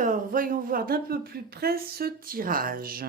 Alors, voyons voir d'un peu plus près ce tirage.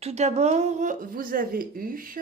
Tout d'abord, vous avez eu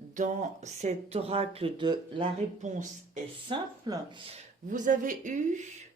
dans cet oracle de la réponse est simple, vous avez eu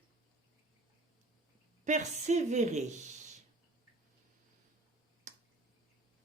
persévérer.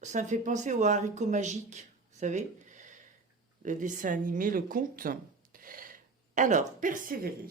Ça me fait penser au haricot magique, vous savez, le dessin animé, le conte. Alors, persévérer.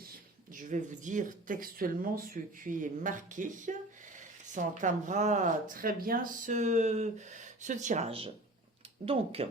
Je vais vous dire textuellement ce qui est marqué. Ça entamera très bien ce tirage. Donc,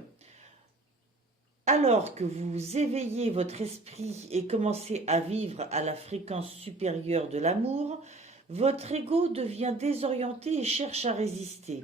alors que vous éveillez votre esprit et commencez à vivre à la fréquence supérieure de l'amour, votre ego devient désorienté et cherche à résister.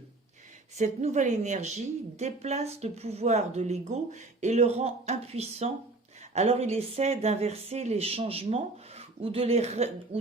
Cette nouvelle énergie déplace le pouvoir de l'ego et le rend impuissant. Alors il essaie d'inverser les changements ou de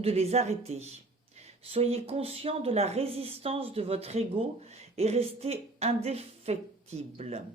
les arrêter. Soyez conscient de la résistance de votre ego et restez indéfectible,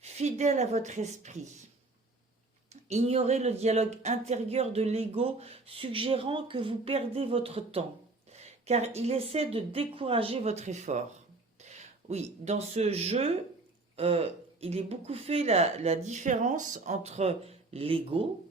fidèle à votre esprit. Ignorez le dialogue intérieur de l'ego suggérant que vous perdez votre temps, car il essaie de décourager votre effort. Oui, dans ce jeu, il est beaucoup fait la différence entre l'ego,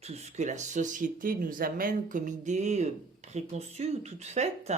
tout ce que la société nous amène comme idée préconçue ou toute faite,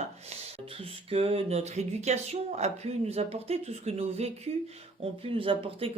tout ce que notre éducation a pu nous apporter, tout ce que nos vécus ont pu nous apporter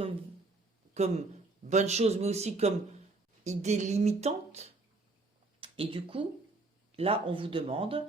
comme bonne chose, mais aussi comme idée limitante. Et du coup, là, on vous demande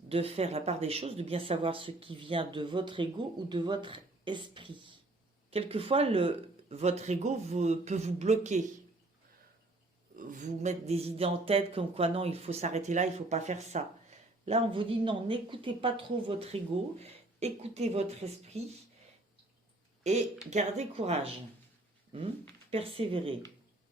de faire la part des choses, de bien savoir ce qui vient de votre ego ou de votre esprit. Quelquefois, votre ego peut vous bloquer, vous mettre des idées en tête comme quoi non, il faut s'arrêter là, il ne faut pas faire ça. Là, on vous dit non, n'écoutez pas trop votre ego, écoutez votre esprit et gardez courage. Persévérer.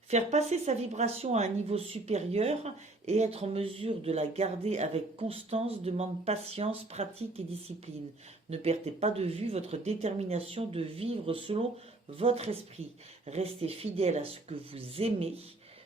Faire passer sa vibration à un niveau supérieur et être en mesure de la garder avec constance demande patience, pratique et discipline. Ne perdez pas de vue votre détermination de vivre selon votre esprit. Restez fidèle à ce que vous aimez,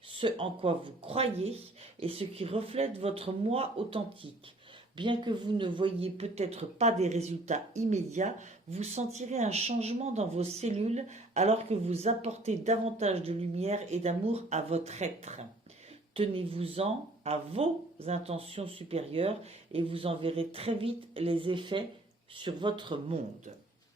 ce en quoi vous croyez et ce qui reflète votre moi authentique. Bien que vous ne voyiez peut-être pas des résultats immédiats, vous sentirez un changement dans vos cellules alors que vous apportez davantage de lumière et d'amour à votre être. Tenez-vous-en à vos intentions supérieures et vous en verrez très vite les effets sur votre monde.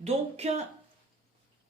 Donc,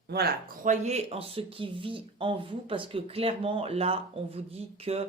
voilà, croyez en ce qui vit en vous parce que clairement, là, on vous dit que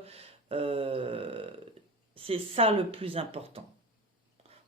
c'est ça le plus important.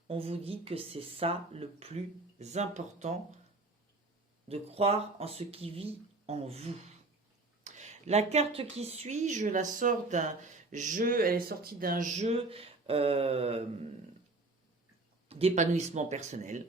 On vous dit que c'est ça le plus important, de croire en ce qui vit en vous. La carte qui suit, je la sors d'un jeu, elle est sortie d'un jeu d'épanouissement personnel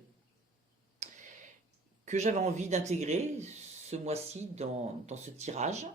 que j'avais envie d'intégrer ce mois-ci dans ce tirage.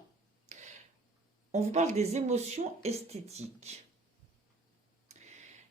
On vous parle des émotions esthétiques.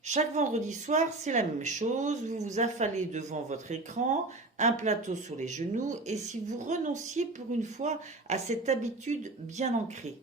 Chaque vendredi soir, c'est la même chose. Vous vous affalez devant votre écran, un plateau sur les genoux, et si vous renonciez pour une fois à cette habitude bien ancrée.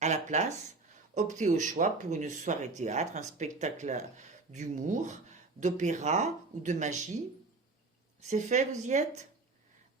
À la place, optez au choix pour une soirée théâtre, un spectacle d'humour, d'opéra ou de magie. C'est fait, vous y êtes?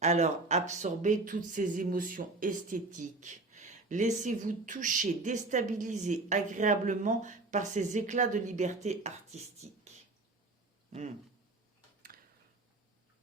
Alors absorbez toutes ces émotions esthétiques. Laissez-vous toucher, déstabiliser agréablement par ces éclats de liberté artistique.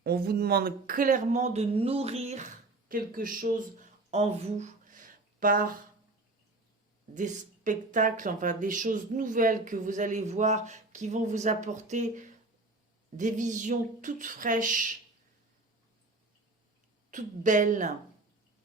On vous demande clairement de nourrir quelque chose en vous par des spectacles, enfin des choses nouvelles que vous allez voir qui vont vous apporter des visions toutes fraîches, toutes belles.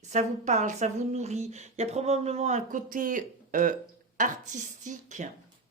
Ça vous parle, ça vous nourrit. Il y a probablement un côté artistique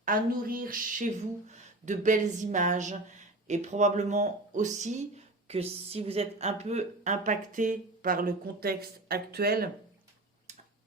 à nourrir chez vous de belles images et probablement aussi que si vous êtes un peu impacté par le contexte actuel,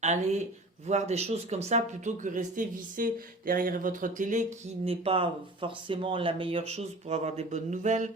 allez voir des choses comme ça plutôt que rester vissé derrière votre télé qui n'est pas forcément la meilleure chose pour avoir des bonnes nouvelles.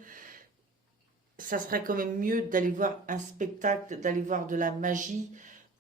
Ça serait quand même mieux d'aller voir un spectacle, d'aller voir de la magie,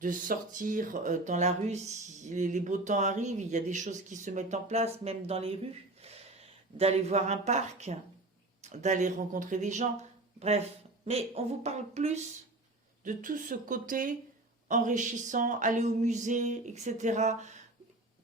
de sortir dans la rue si les beaux temps arrivent. Il y a des choses qui se mettent en place, même dans les rues, d'aller voir un parc, d'aller rencontrer des gens. Bref, mais on vous parle plus de tout ce côté enrichissant, aller au musée, etc.,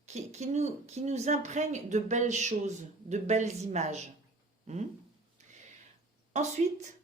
qui nous imprègne de belles choses, de belles images. Ensuite,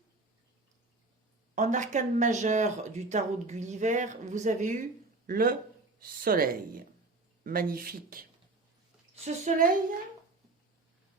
en arcane majeur du tarot de Gulliver, vous avez eu le soleil. Magnifique. Ce soleil,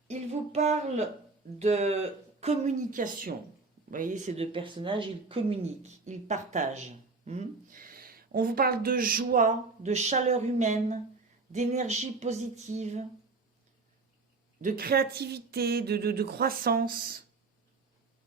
il vous parle de communication. Vous voyez, ces deux personnages, ils communiquent, ils partagent. On vous parle de joie, de chaleur humaine, d'énergie positive, de créativité, de croissance.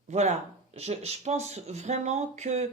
Voilà, je pense vraiment que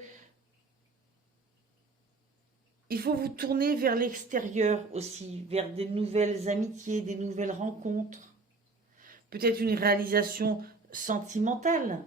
il faut vous tourner vers l'extérieur aussi, vers des nouvelles amitiés, des nouvelles rencontres, peut-être une réalisation sentimentale.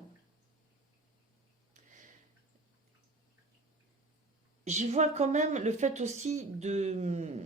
J'y vois quand même le fait aussi de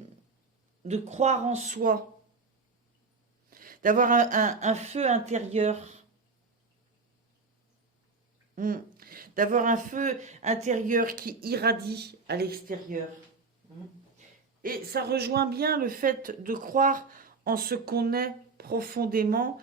croire en soi, d'avoir un feu intérieur, d'avoir un feu intérieur qui irradie à l'extérieur. Et ça rejoint bien le fait de croire en ce qu'on est profondément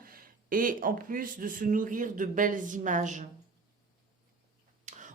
et en plus de se nourrir de belles images.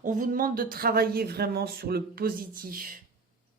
On vous demande de travailler vraiment sur le positif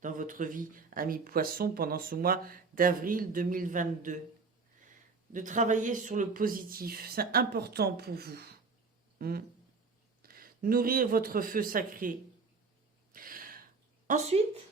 dans votre vie, amis poissons, pendant ce mois d'avril 2022. De travailler sur le positif, c'est important pour vous. Nourrir votre feu sacré. Ensuite,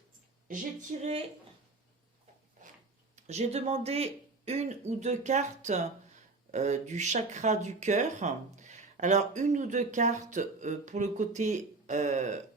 j'ai demandé une ou deux cartes du chakra du cœur. Alors, une ou deux cartes pour le côté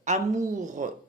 amour,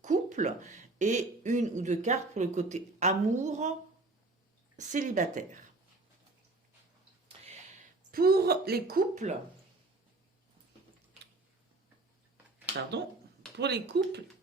couple, et une ou deux cartes pour le côté amour, célibataire. Pour les couples,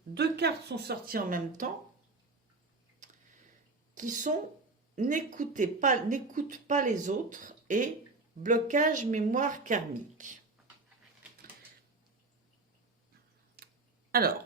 deux cartes sont sorties en même temps qui sont n'écoute pas les autres et blocage mémoire karmique. Alors,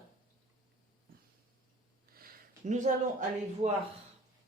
nous allons aller voir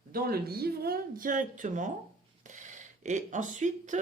dans le livre directement et ensuite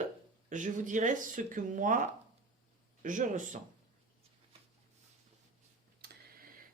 je vous dirai ce que moi je ressens.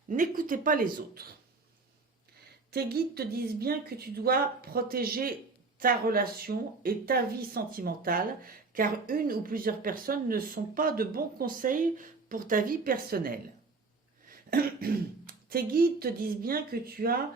N'écoutez pas les autres. Tes guides te disent bien que tu dois protéger ta relation et ta vie sentimentale, car une ou plusieurs personnes ne sont pas de bons conseils pour ta vie personnelle. Tes guides te disent bien que tu as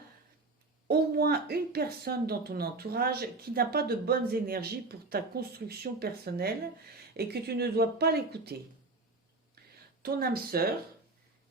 au moins une personne dans ton entourage qui n'a pas de bonnes énergies pour ta construction personnelle et que tu ne dois pas l'écouter. Ton âme sœur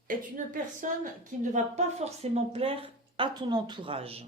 est une personne qui ne va pas forcément plaire à ton entourage.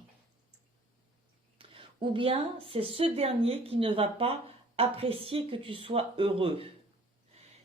Ou bien c'est ce dernier qui ne va pas apprécier que tu sois heureux.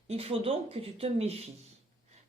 Il faut donc que tu te méfies,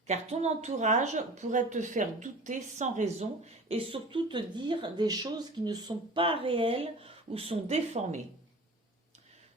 car ton entourage pourrait te faire douter sans raison et surtout te dire des choses qui ne sont pas réelles ou sont déformées.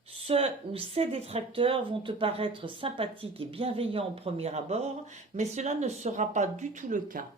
Ceux ou ces détracteurs vont te paraître sympathiques et bienveillants au premier abord, mais cela ne sera pas du tout le cas.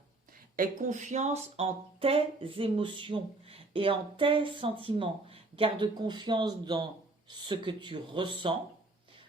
Aie confiance en tes émotions et en tes sentiments. Garde confiance dans ce que tu ressens.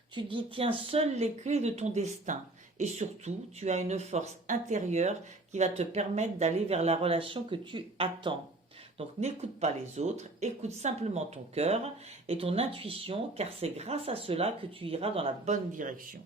Tu détiens seul les clés de ton destin. Et surtout, tu as une force intérieure qui va te permettre d'aller vers la relation que tu attends. Donc n'écoute pas les autres, écoute simplement ton cœur et ton intuition, car c'est grâce à cela que tu iras dans la bonne direction.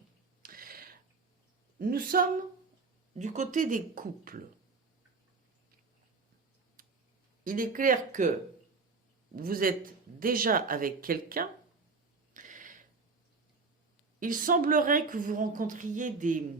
Nous sommes du côté des couples. Il est clair que vous êtes déjà avec quelqu'un. Il semblerait que vous rencontriez des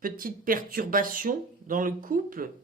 petites perturbations dans le couple,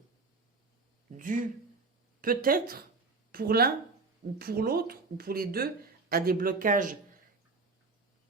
dues peut-être pour l'un ou pour l'autre, ou pour les deux, à des blocages,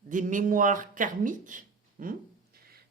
des mémoires karmiques.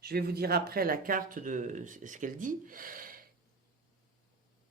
Je vais vous dire après la carte de ce qu'elle dit.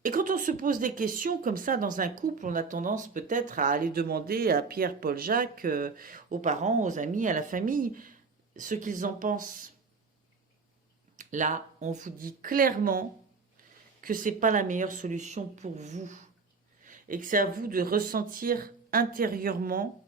Et quand on se pose des questions comme ça dans un couple, on a tendance peut-être à aller demander à Pierre, Paul, Jacques, aux parents, aux amis, à la famille, ce qu'ils en pensent. Là, on vous dit clairement que c'est pas la meilleure solution pour vous et que c'est à vous de ressentir intérieurement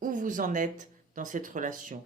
où vous en êtes dans cette relation.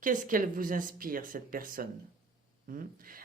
Qu'est-ce qu'elle vous inspire, cette personne?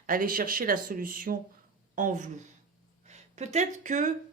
Allez chercher la solution en vous. Peut-être que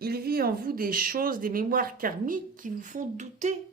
il vit en vous des choses, des mémoires karmiques qui vous font douter.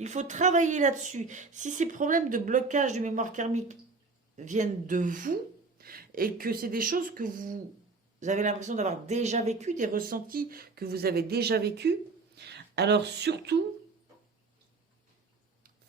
Il faut travailler là-dessus. Si ces problèmes de blocage de mémoire karmique viennent de vous et que c'est des choses que vous avez l'impression d'avoir déjà vécues, des ressentis que vous avez déjà vécus, alors surtout,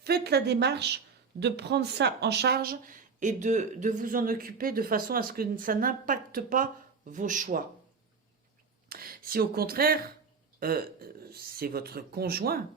faites la démarche de prendre ça en charge et de vous en occuper de façon à ce que ça n'impacte pas vos choix. Si au contraire, c'est votre conjoint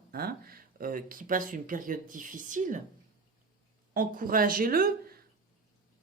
qui passe une période difficile, encouragez-le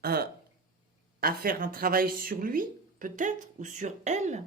à faire un travail sur lui, peut-être, ou sur elle.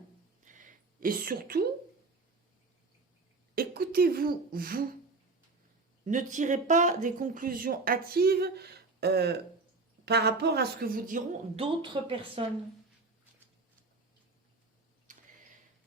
Et surtout, écoutez-vous, vous. Ne tirez pas des conclusions hâtives par rapport à ce que vous diront d'autres personnes.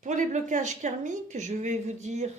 Pour les blocages karmiques, je vais vous dire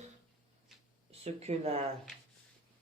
ce que la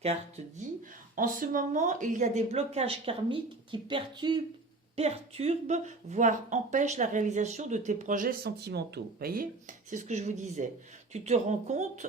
carte dit. En ce moment, il y a des blocages karmiques qui perturbent, voire empêchent la réalisation de tes projets sentimentaux. Vous voyez, c'est ce que je vous disais. Tu t'en rends compte,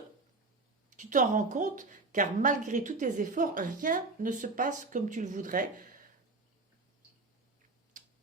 car malgré tous tes efforts, rien ne se passe comme tu le voudrais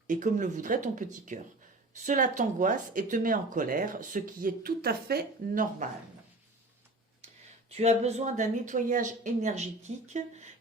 et comme le voudrait ton petit cœur. Cela t'angoisse et te met en colère, ce qui est tout à fait normal. Tu as besoin d'un nettoyage énergétique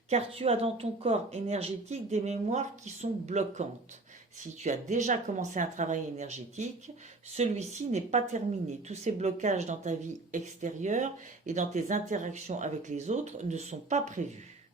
car tu as dans ton corps énergétique des mémoires qui sont bloquantes. Si tu as déjà commencé un travail énergétique, celui-ci n'est pas terminé. Tous ces blocages dans ta vie extérieure et dans tes interactions avec les autres ne sont pas prévus.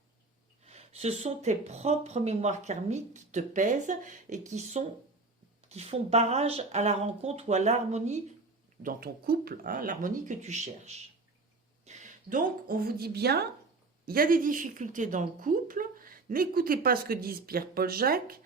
Ce sont tes propres mémoires karmiques qui te pèsent et qui font barrage à la rencontre ou à l'harmonie dans ton couple, l'harmonie que tu cherches. Donc, on vous dit bien, il y a des difficultés dans le couple, n'écoutez pas ce que disent Pierre, Paul, Jacques,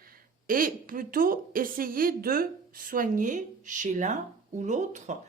et plutôt essayez de soigner chez l'un ou l'autre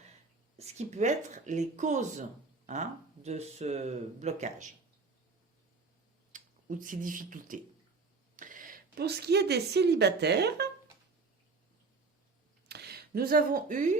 ce qui peut être les causes de ce blocage ou de ces difficultés. Pour ce qui est des célibataires, nous avons eu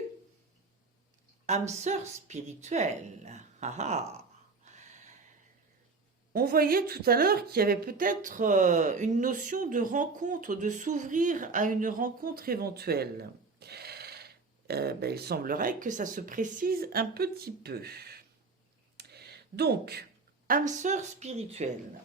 âme sœur spirituelle. On voyait tout à l'heure qu'il y avait peut-être une notion de rencontre, de s'ouvrir à une rencontre éventuelle. Il semblerait que ça se précise un petit peu. Donc, âme sœur spirituelle.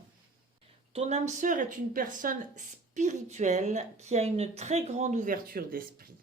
Ton âme sœur est une personne spirituelle qui a une très grande ouverture d'esprit.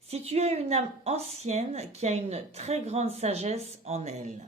Si tu as une âme ancienne qui a une très grande sagesse en elle,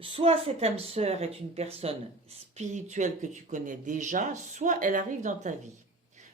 soit cette âme sœur est une personne spirituelle que tu connais déjà, soit elle arrive dans ta vie.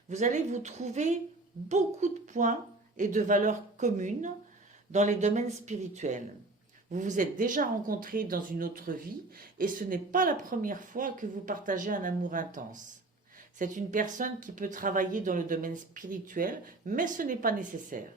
Vous allez vous trouver beaucoup de points et de valeurs communes dans les domaines spirituels. Vous vous êtes déjà rencontrés dans une autre vie et ce n'est pas la première fois que vous partagez un amour intense. C'est une personne qui peut travailler dans le domaine spirituel, mais ce n'est pas nécessaire.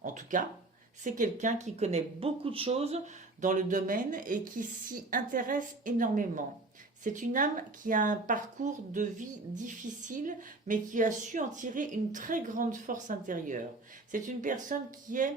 En tout cas, c'est quelqu'un qui connaît beaucoup de choses dans le domaine et qui s'y intéresse énormément. C'est une âme qui a un parcours de vie difficile, mais qui a su en tirer une très grande force intérieure. C'est une personne qui est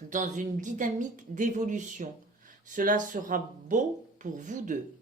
dans une dynamique d'évolution. Cela sera beau pour vous deux.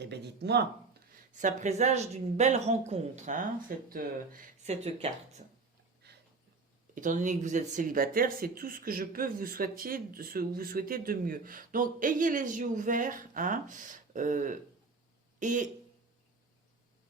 Eh bien, dites-moi, ça présage d'une belle rencontre, cette carte. Étant donné que vous êtes célibataire, c'est tout ce que je peux vous souhaiter de mieux. Donc, ayez les yeux ouverts et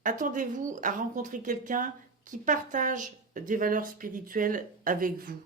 attendez-vous à rencontrer quelqu'un qui partage des valeurs spirituelles avec vous.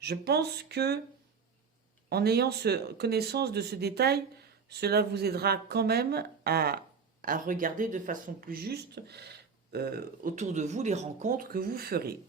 Je pense que en ayant connaissance de ce détail, cela vous aidera quand même à regarder de façon plus juste autour de vous les rencontres que vous ferez.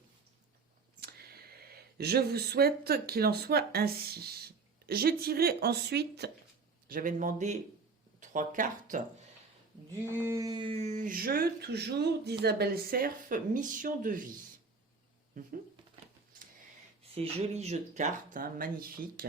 Je vous souhaite qu'il en soit ainsi. J'ai tiré ensuite, j'avais demandé 3 cartes du jeu toujours d'Isabelle Serf, Mission de vie. C'est joli jeu de cartes, hein, magnifique.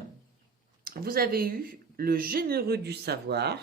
Vous avez eu le généreux du savoir,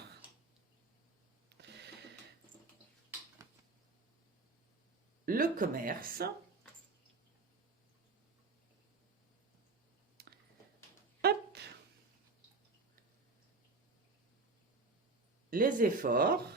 le commerce, hop, les efforts,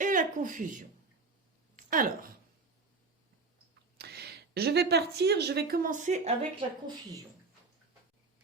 et la confusion. Alors, je vais commencer avec la confusion.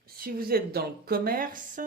Si vous êtes dans le commerce,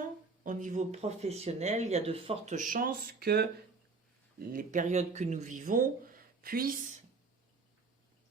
au niveau professionnel, il y a de fortes chances que les périodes que nous vivons puissent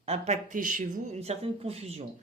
impacter chez vous une certaine confusion.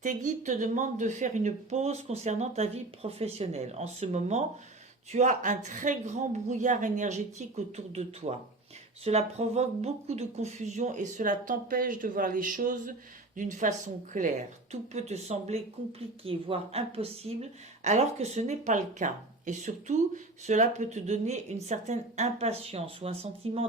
Tes guides te demandent de faire une pause concernant ta vie professionnelle. En ce moment, tu as un très grand brouillard énergétique autour de toi. Cela provoque beaucoup de confusion et cela t'empêche de voir les choses d'une façon claire. Tout peut te sembler compliqué, voire impossible, alors que ce n'est pas le cas. Et surtout, cela peut te donner une certaine impatience ou un sentiment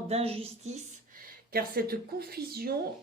d'injustice, car cette confusion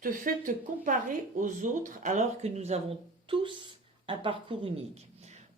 te fait te comparer aux autres alors que nous avons tous un parcours unique.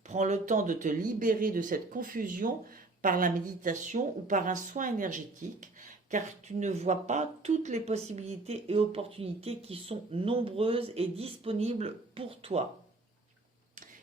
Prends le temps de te libérer de cette confusion par la méditation ou par un soin énergétique, car tu ne vois pas toutes les possibilités et opportunités qui sont nombreuses et disponibles pour toi.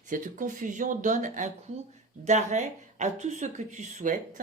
Cette confusion donne un coup d'arrêt à tout ce que tu souhaites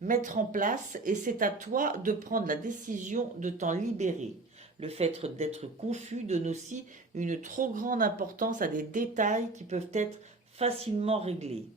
mettre en place et c'est à toi de prendre la décision de t'en libérer. Le fait d'être confus donne aussi une trop grande importance à des détails qui peuvent être facilement réglés.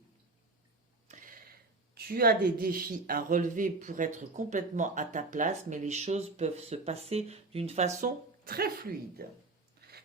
Tu as des défis à relever pour être complètement à ta place, mais les choses peuvent se passer d'une façon très fluide.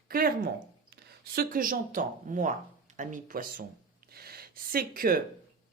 Clairement, ce que j'entends, moi, ami poisson, c'est que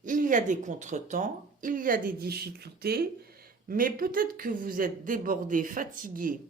il y a des contretemps, il y a des difficultés, mais peut-être que vous êtes débordé, fatigué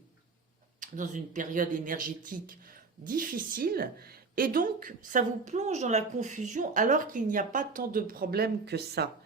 dans une période énergétique difficile, et donc ça vous plonge dans la confusion alors qu'il n'y a pas tant de problèmes que ça.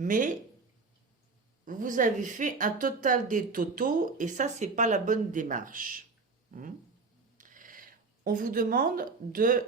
Mais vous avez fait un total des totaux et ça, c'est pas la bonne démarche. On vous demande de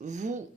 vous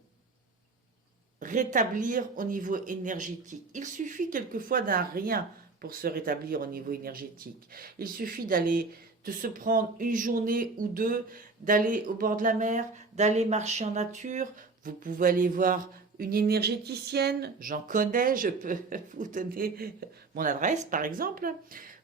rétablir au niveau énergétique. Il suffit quelquefois d'un rien pour se rétablir au niveau énergétique. Il suffit de se prendre une journée ou deux, d'aller au bord de la mer, d'aller marcher en nature. Vous pouvez aller voir une énergéticienne, j'en connais, je peux vous donner mon adresse par exemple.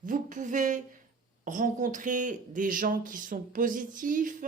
Vous pouvez rencontrer des gens qui sont positifs,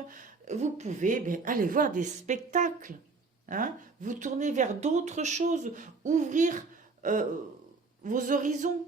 vous pouvez aller voir des spectacles, hein, vous tourner vers d'autres choses, ouvrir vos horizons.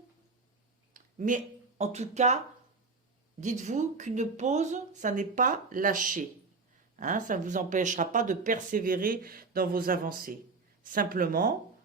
Mais en tout cas, dites-vous qu'une pause, ça n'est pas lâcher. Hein, ça ne vous empêchera pas de persévérer dans vos avancées. Simplement,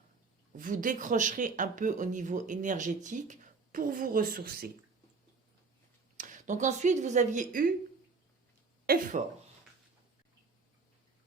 vous décrocherez un peu au niveau énergétique pour vous ressourcer. Donc ensuite, vous aviez eu effort.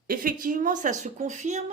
Effectivement, ça se confirme.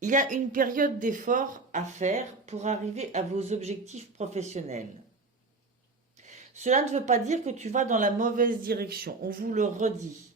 Il y a une période d'effort à faire pour arriver à vos objectifs professionnels. Cela ne veut pas dire que tu vas dans la mauvaise direction. On vous le redit.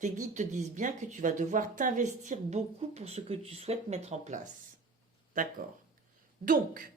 Tes guides te disent bien que tu vas devoir t'investir beaucoup pour ce que tu souhaites mettre en place. D'accord. Donc,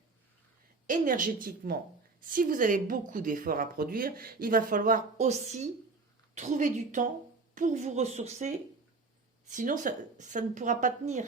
énergétiquement, si vous avez beaucoup d'efforts à produire, il va falloir aussi trouver du temps pour vous ressourcer. Sinon, ça ne pourra pas tenir.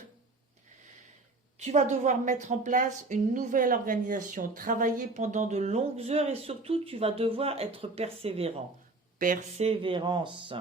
Tu vas devoir mettre en place une nouvelle organisation, travailler pendant de longues heures et surtout, tu vas devoir être persévérant. Persévérance.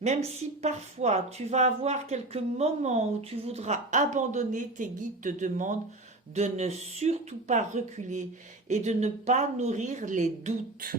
Même si parfois tu vas avoir quelques moments où tu voudras abandonner, tes guides te demandent de ne surtout pas reculer et de ne pas nourrir les doutes.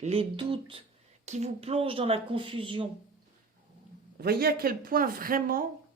Les doutes qui vous plongent dans la confusion. Vous voyez à quel point vraiment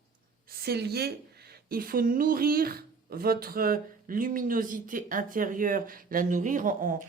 c'est lié. Il faut nourrir votre luminosité intérieure, la nourrir en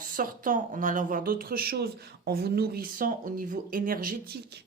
sortant, en allant voir d'autres choses, en vous nourrissant au niveau énergétique.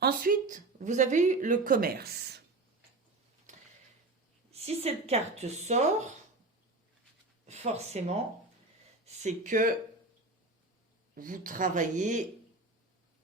Ensuite, vous avez eu le commerce. Si cette carte sort, forcément, c'est que vous travaillez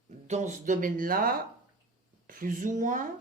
dans ce domaine-là, plus ou moins,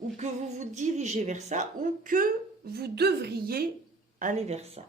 ou que vous vous dirigez vers ça, ou que vous devriez aller vers ça.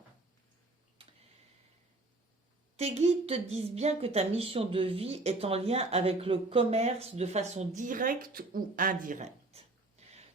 Tes guides te disent bien que ta mission de vie est en lien avec le commerce de façon directe ou indirecte.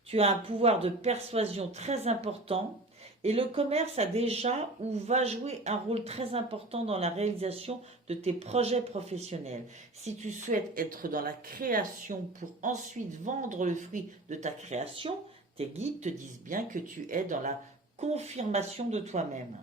Tu as un pouvoir de persuasion très important et le commerce a déjà ou va jouer un rôle très important dans la réalisation de tes projets professionnels. Si tu souhaites être dans la création pour ensuite vendre le fruit de ta création, tes guides te disent bien que tu es dans la confirmation de toi-même.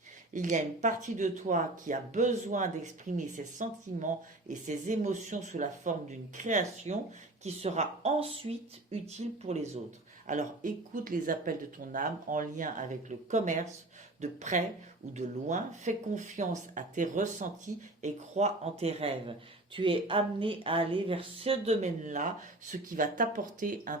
Il y a une partie de toi qui a besoin d'exprimer ses sentiments et ses émotions sous la forme d'une création qui sera ensuite utile pour les autres. Alors écoute les appels de ton âme en lien avec le commerce, de près ou de loin. Fais confiance à tes ressentis et crois en tes rêves. Tu es amené à aller vers ce domaine-là, ce qui va t'apporter un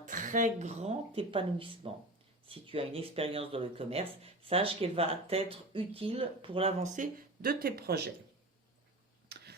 très grand épanouissement. Si tu as une expérience dans le commerce, sache qu'elle va être utile pour l'avancée de tes projets.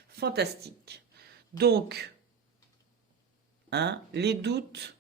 Fantastique. Donc, les doutes,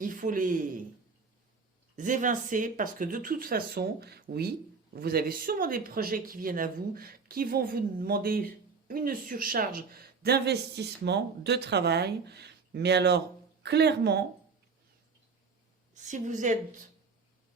il faut les évincer parce que de toute façon, oui, vous avez sûrement des projets qui viennent à vous, qui vont vous demander une surcharge d'investissement, de travail. Mais alors, clairement, si vous êtes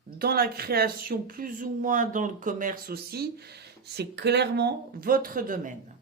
dans la création, plus ou moins dans le commerce aussi, c'est clairement votre domaine.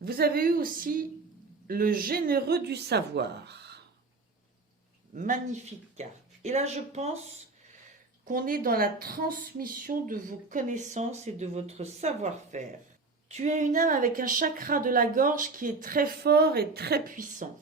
Vous avez eu aussi le généreux du savoir. Magnifique carte. Et là, je pense qu'on est dans la transmission de vos connaissances et de votre savoir-faire. Tu es une âme avec un chakra de la gorge qui est très fort et très puissant.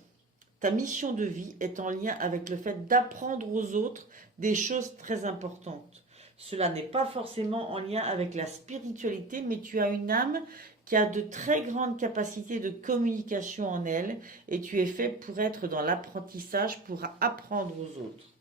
Ta mission de vie est en lien avec le fait d'apprendre aux autres des choses très importantes. Cela n'est pas forcément en lien avec la spiritualité, mais tu as une âme qui a de très grandes capacités de communication en elle et tu es fait pour être dans l'apprentissage, pour apprendre aux autres.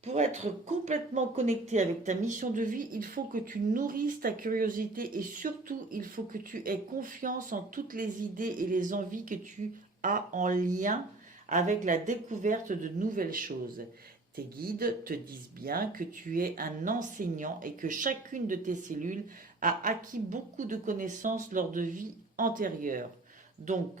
Pour être complètement connecté avec ta mission de vie, il faut que tu nourrisses ta curiosité et surtout, il faut que tu aies confiance en toutes les idées et les envies que tu as en lien avec la découverte de nouvelles choses. Tes guides te disent bien que tu es un enseignant et que chacune de tes cellules a acquis beaucoup de connaissances lors de vies antérieures. Donc,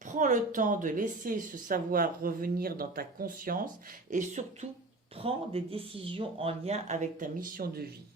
prends le temps de laisser ce savoir revenir dans ta conscience et surtout, prends des décisions en lien avec ta mission de vie.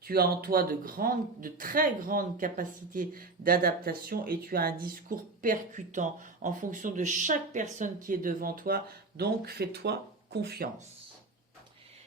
Tu as en toi de très grandes capacités d'adaptation et tu as un discours percutant en fonction de chaque personne qui est devant toi. Donc, fais-toi confiance.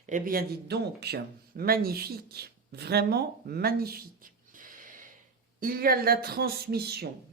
Eh bien, dites donc, magnifique, vraiment magnifique. Il y a de la transmission.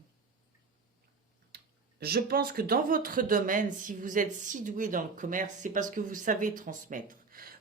Je pense que dans votre domaine, si vous êtes si doué dans le commerce, c'est parce que vous savez transmettre.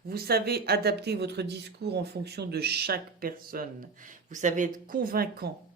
Vous savez adapter votre discours en fonction de chaque personne. Vous savez être convaincant.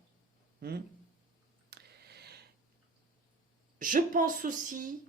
Je pense aussi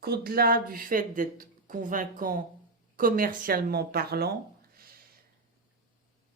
qu'au-delà du fait d'être convaincant commercialement parlant,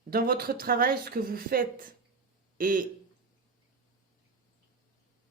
dans votre travail, ce que vous faites est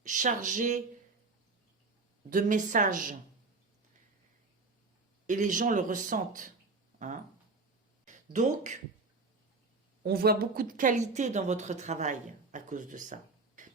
chargé de messages et les gens le ressentent. Donc, on voit beaucoup de qualité dans votre travail à cause de ça.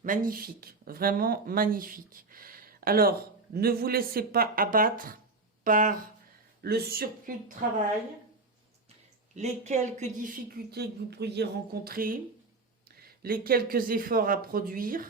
Magnifique, vraiment magnifique. Alors, ne vous laissez pas abattre par le surplus de travail, les quelques difficultés que vous pourriez rencontrer, les quelques efforts à produire.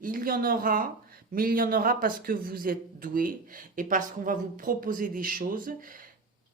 Il y en aura, mais il y en aura parce que vous êtes doué et parce qu'on va vous proposer des choses.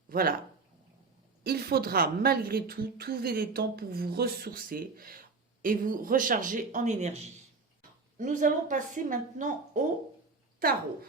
Voilà. Il faudra malgré tout trouver des temps pour vous ressourcer et vous recharger en énergie. nous allons passer maintenant au tarot.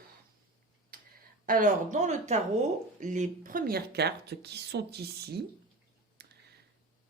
Alors, dans le tarot, les premières cartes qui sont ici,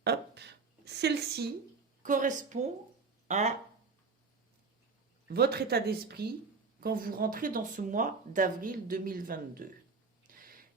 hop, celle-ci correspond à votre état d'esprit quand vous rentrez dans ce mois d'avril 2022.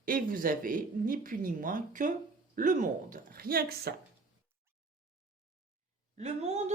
Et vous avez ni plus ni moins que le monde, rien que ça. Le monde,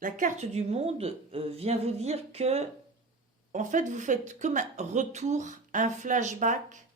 la carte du monde vient vous dire que, en fait, vous faites comme un retour, un flashback.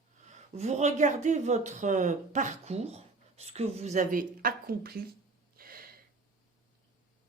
Vous regardez votre parcours, ce que vous avez accompli,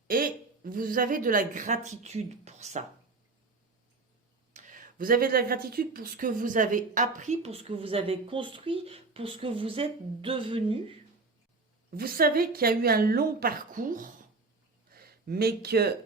et vous avez de la gratitude pour ça. Vous avez de la gratitude pour ce que vous avez appris, pour ce que vous avez construit, pour ce que vous êtes devenu. Vous savez qu'il y a eu un long parcours, mais qu'il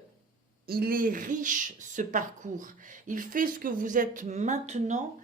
est riche, ce parcours. Il fait ce que vous êtes maintenant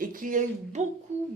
et qu'il y a eu beaucoup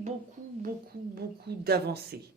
d'avancées.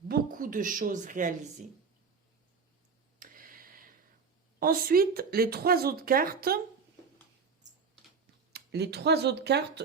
Beaucoup de choses réalisées. Ensuite, les trois autres cartes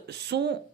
sont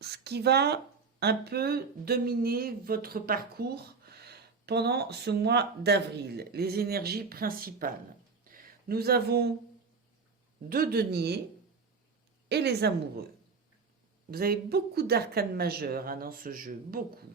ce qui va un peu dominer votre parcours pendant ce mois d'avril, les énergies principales. Nous avons 2 deniers et les amoureux. Vous avez beaucoup d'arcanes majeures dans ce jeu, beaucoup.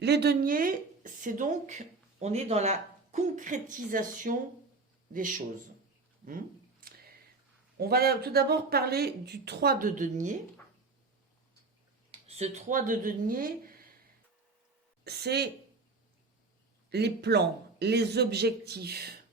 Les deniers, c'est donc, on est dans la concrétisation des choses. On va tout d'abord parler du 3 de denier. Ce 3 de denier, c'est les plans, les objectifs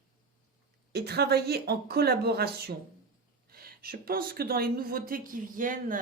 et travailler en collaboration. Je pense que dans les nouveautés qui viennent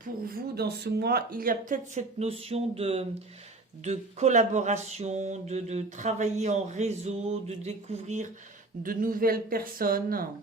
pour vous dans ce mois, il y a peut-être cette notion de collaboration, de travailler en réseau, de découvrir de nouvelles personnes.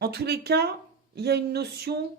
En tous les cas, il y a une notion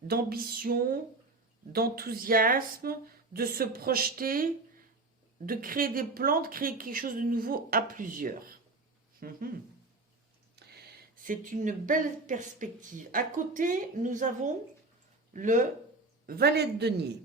d'ambition, d'enthousiasme, de se projeter, de créer des plans, de créer quelque chose de nouveau à plusieurs. C'est une belle perspective. À côté, nous avons le valet de denier,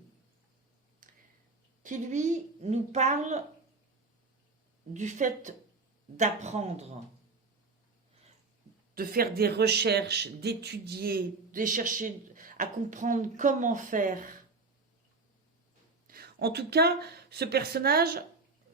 qui lui nous parle du fait d'apprendre, de faire des recherches, d'étudier, de chercher à comprendre comment faire. En tout cas, ce personnage,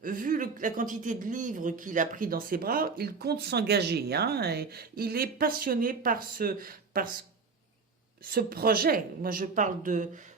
vu la quantité de livres qu'il a pris dans ses bras, il compte s'engager. Il est passionné par ce projet. Moi, je parle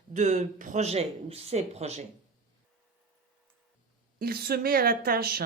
de projet ou ces projets. Il se met à la tâche.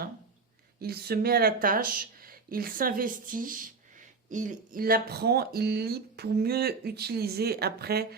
Il se met à la tâche. Il s'investit. Il apprend, il lit pour mieux utiliser après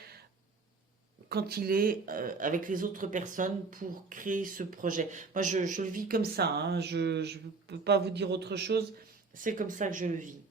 quand il est avec les autres personnes pour créer ce projet. Moi, je le vis comme ça. Je ne peux pas vous dire autre chose. C'est comme ça que je le vis.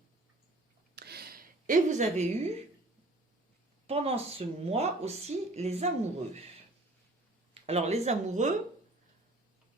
Et vous avez eu, pendant ce mois aussi, les amoureux. Alors, les amoureux,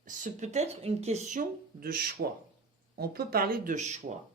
c'est peut-être une question de choix. On peut parler de choix.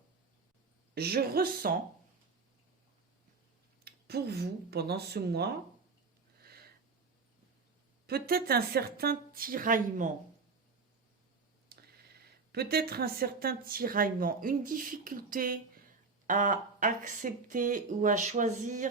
Je ressens pour vous, pendant ce mois, peut-être un certain tiraillement. Une difficulté à accepter ou à choisir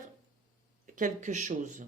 quelque chose.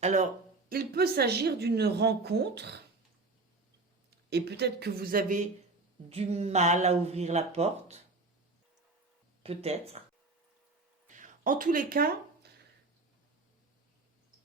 Alors, il peut s'agir d'une rencontre, et peut-être que vous avez du mal à ouvrir la porte. Peut-être. En tous les cas,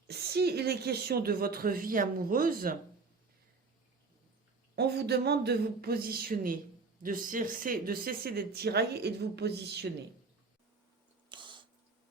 s'il est question de votre vie amoureuse, on vous demande de vous positionner, de cesser d'être tiraillé et de vous positionner.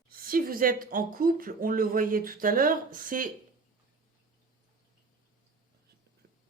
Si vous êtes en couple, on le voyait tout à l'heure, c'est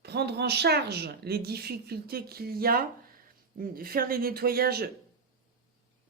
prendre en charge les difficultés qu'il y a, faire les nettoyages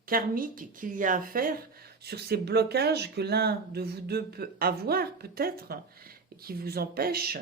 karmiques qu'il y a à faire sur ces blocages que l'un de vous deux peut avoir peut-être et qui vous empêchent.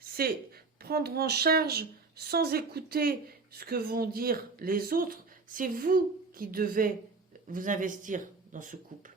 C'est prendre en charge sans écouter ce que vont dire les autres. C'est vous qui devez vous investir dans ce couple.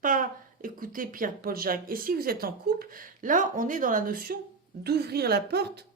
Pas écouter Pierre-Paul Jacques. Et si vous êtes en couple, là, on est dans la notion d'ouvrir la porte,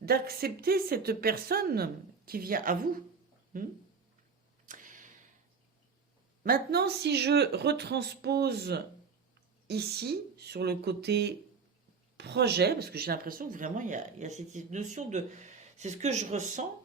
d'accepter cette personne qui vient à vous. Maintenant, si je retranspose ici, sur le côté projet, parce que j'ai l'impression que vraiment, il y a cette notion de... C'est ce que je ressens.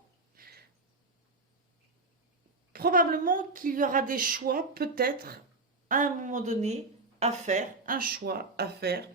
Probablement qu'il y aura des choix, peut-être, à un moment donné, à faire, un choix à faire,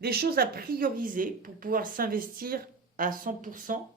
des choses à prioriser pour pouvoir s'investir à 100%.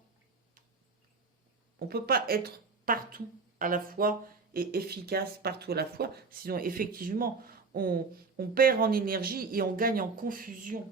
On ne peut pas être partout à la fois et efficace partout à la fois, sinon effectivement, on perd en énergie et on gagne en confusion.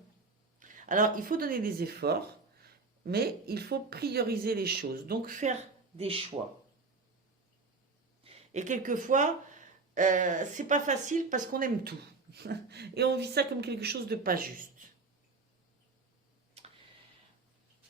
Alors, il faut donner des efforts, mais il faut prioriser les choses, donc faire des choix. Et quelquefois, c'est pas facile parce qu'on aime tout. Et on vit ça comme quelque chose de pas juste.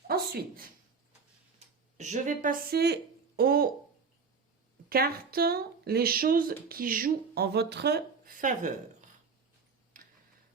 Ensuite, je vais passer aux cartes, les choses qui jouent en votre faveur.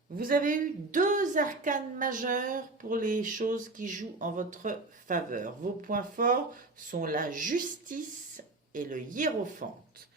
Vous avez eu 2 arcanes majeurs pour les choses qui jouent en votre faveur. Vos points forts sont la justice et le hiérophante.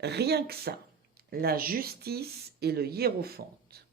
Rien que ça, la justice et le hiérophante.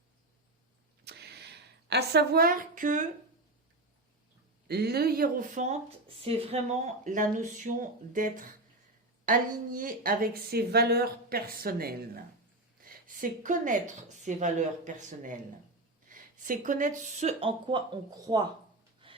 À savoir que le hiérophante, c'est vraiment la notion d'être aligné avec ses valeurs personnelles. C'est connaître ses valeurs personnelles. C'est connaître ce en quoi on croit.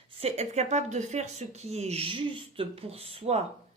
C'est être capable de faire ce qui est juste pour soi,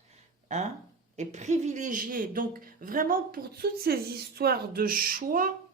hein, et privilégié. Donc, vraiment, pour toutes ces histoires de choix,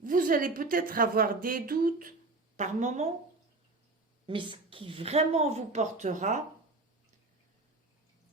vous allez peut-être avoir des doutes par moment, mais ce qui vraiment vous portera,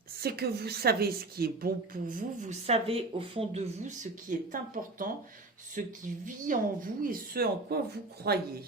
c'est que vous savez ce qui est bon pour vous, vous savez au fond de vous ce qui est important, ce qui vit en vous et ce en quoi vous croyez.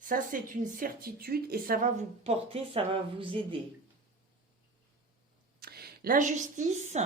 Ça, c'est une certitude et ça va vous porter, ça va vous aider. La justice,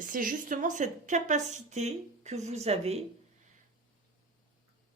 c'est justement cette capacité que vous avez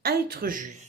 à être juste.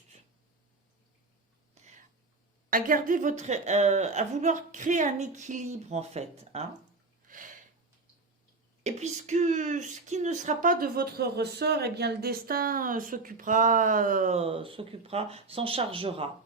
À garder votre, à vouloir créer un équilibre en fait, hein. Et puisque ce qui ne sera pas de votre ressort, eh bien le destin s'occupera, s'en chargera.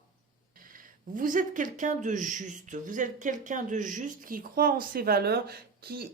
Vous êtes quelqu'un de juste, vous êtes quelqu'un de juste qui croit en ses valeurs, qui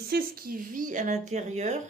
sait ce qui vit à l'intérieur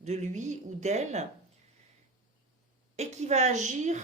de lui ou d'elle et qui va agir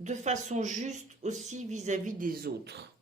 de façon juste aussi vis-à-vis des autres.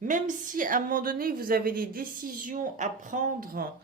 Même si à un moment donné, vous avez des décisions à prendre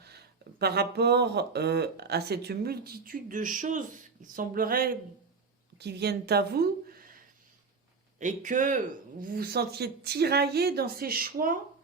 par rapport à cette multitude de choses, il semblerait, qui viennent à vous, et que vous vous sentiez tiraillé dans ces choix,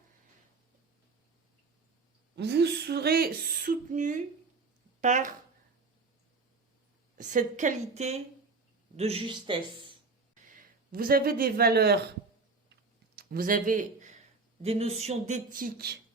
vous serez soutenu par cette qualité de justesse. Vous avez des valeurs, vous avez des notions d'éthique,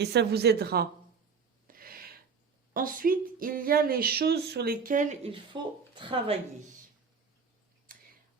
et ça vous aidera. Ensuite, il y a les choses sur lesquelles il faut travailler.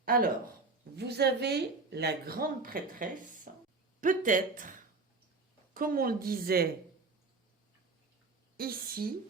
Alors, vous avez la grande prêtresse. Peut-être, comme on le disait ici,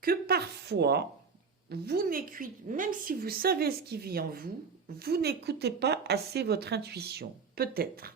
que parfois, même si vous savez ce qui vit en vous, vous n'écoutez pas assez votre intuition. Peut-être.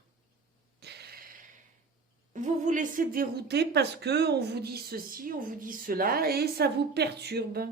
Vous vous laissez dérouter parce qu'on vous dit ceci, on vous dit cela, et ça vous perturbe.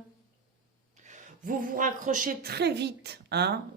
Vous vous raccrochez très vite, hein.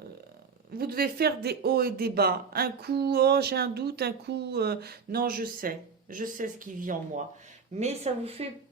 Vous devez faire des hauts et des bas. Un coup, oh, j'ai un doute, un coup, non, je sais ce qui vit en moi. Mais ça vous fait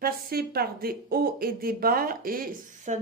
passer par des hauts et des bas et ça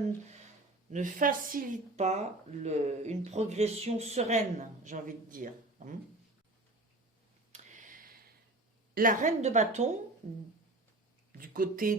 ne facilite pas une progression sereine, j'ai envie de dire. La reine de bâton, du côté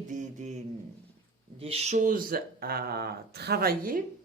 des choses à travailler,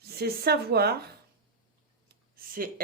c'est savoir, c'est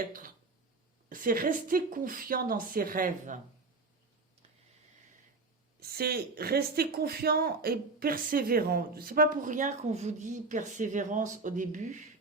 rester confiant dans ses rêves. C'est rester confiant et persévérant. C'est pas pour rien qu'on vous dit persévérance au début.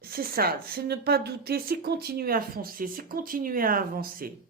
C'est ça, c'est ne pas douter, c'est continuer à foncer, c'est continuer à avancer.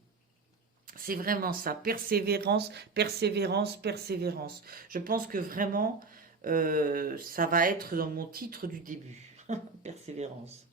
C'est vraiment ça, persévérance, persévérance, persévérance. Je pense que vraiment, ça va être dans mon titre du début. Persévérance.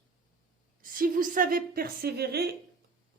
Si vous savez persévérer,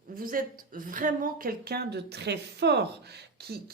vous êtes vraiment quelqu'un de très fort, qui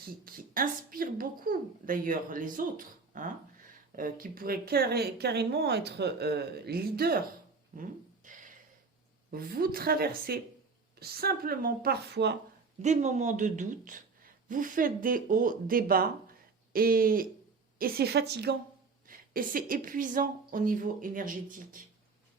inspire beaucoup d'ailleurs les autres, hein, qui pourrait carrément être leader. Hein. Vous traversez simplement parfois des moments de doute, vous faites des hauts, des bas, et c'est fatigant, et c'est épuisant au niveau énergétique.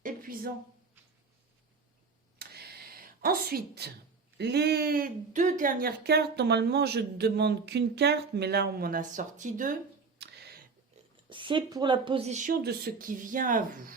Épuisant. Ensuite, les 2 dernières cartes, normalement je ne demande qu'une carte, mais là on m'en a sorti 2. C'est pour la position de ce qui vient à vous.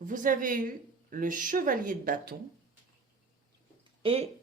Vous avez eu le chevalier de bâton et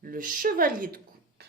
le chevalier de coupe.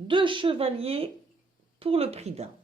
2 chevaliers pour le prix d'un.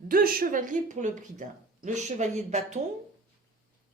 2 chevaliers pour le prix d'un. Le chevalier de bâton,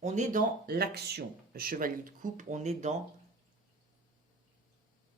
on est dans l'action. Le chevalier de coupe, on est dans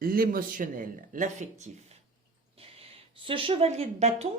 l'émotionnel, l'affectif. Ce chevalier de bâton,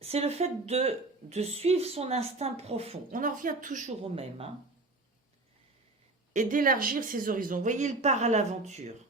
c'est le fait de suivre son instinct profond. On en revient toujours au même. Hein, et d'élargir ses horizons. Vous voyez, il part à l'aventure.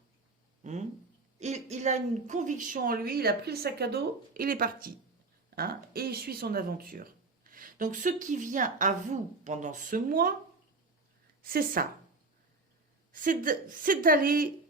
Il a une conviction en lui, il a pris le sac à dos, il est parti. Hein, et il suit son aventure. Donc, ce qui vient à vous pendant ce mois, c'est ça. C'est d'aller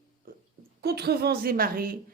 contre vents et marées,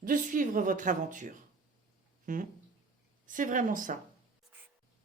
de suivre votre aventure. C'est vraiment ça.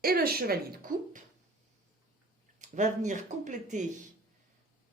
Et le chevalier de coupe va venir compléter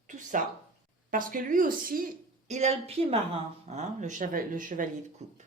tout ça, parce que lui aussi, il a le pied marin, hein, le chevalier de coupe.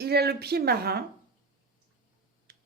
Il a le pied marin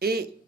et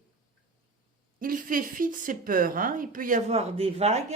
il fait fi de ses peurs. Hein. Il peut y avoir des vagues.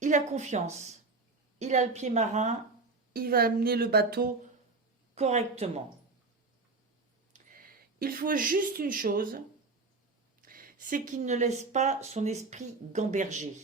Il a confiance. Il a le pied marin. Il va amener le bateau correctement. Il faut juste une chose, c'est qu'il ne laisse pas son esprit gamberger.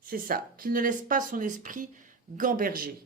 C'est ça, qu'il ne laisse pas son esprit gamberger.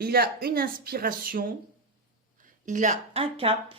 Il a une inspiration, il a un cap,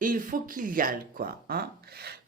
et il faut qu'il y aille, quoi. Hein.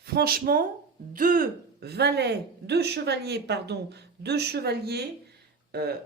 Franchement, 2 chevaliers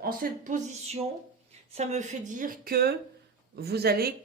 en cette position, ça me fait dire que vous allez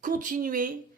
continuer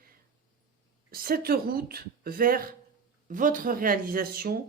cette route vers votre réalisation,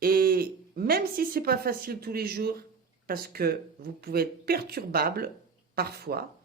et même si c'est pas facile tous les jours, parce que vous pouvez être perturbable parfois,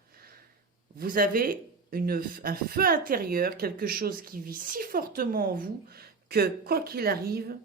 vous avez un feu intérieur, quelque chose qui vit si fortement en vous que quoi qu'il arrive,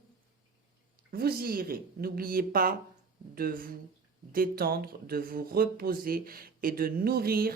vous y irez. N'oubliez pas de vous détendre, de vous reposer et de nourrir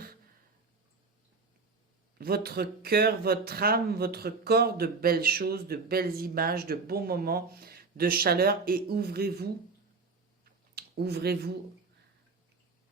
votre cœur, votre âme, votre corps de belles choses, de belles images, de bons moments, de chaleur, et ouvrez-vous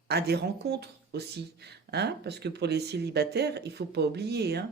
à des rencontres aussi, hein, parce que pour les célibataires, il ne faut pas oublier, hein,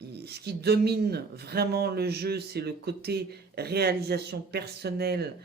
ce qui domine vraiment le jeu, c'est le côté réalisation personnelle,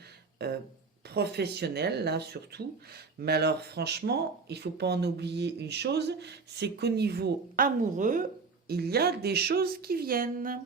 professionnelle, là surtout. Mais alors franchement, il ne faut pas en oublier une chose, c'est qu'au niveau amoureux, il y a des choses qui viennent.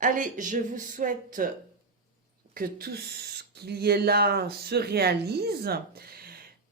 Allez, je vous souhaite que tout ce qu'il y ait là se réalise.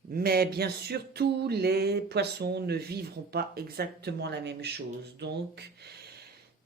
Mais bien sûr, tous les poissons ne vivront pas exactement la même chose. Donc,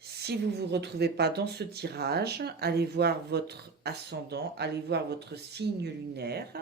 si vous ne vous retrouvez pas dans ce tirage, allez voir votre ascendant, allez voir votre signe lunaire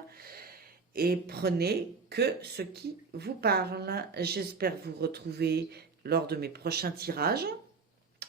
et prenez que ce qui vous parle. J'espère vous retrouver lors de mes prochains tirages.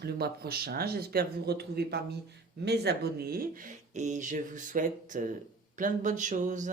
le mois prochain. J'espère vous retrouver parmi mes abonnés et je vous souhaite plein de bonnes choses.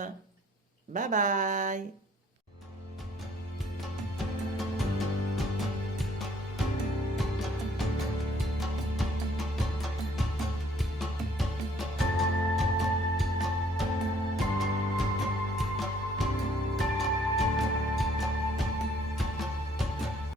Bye bye!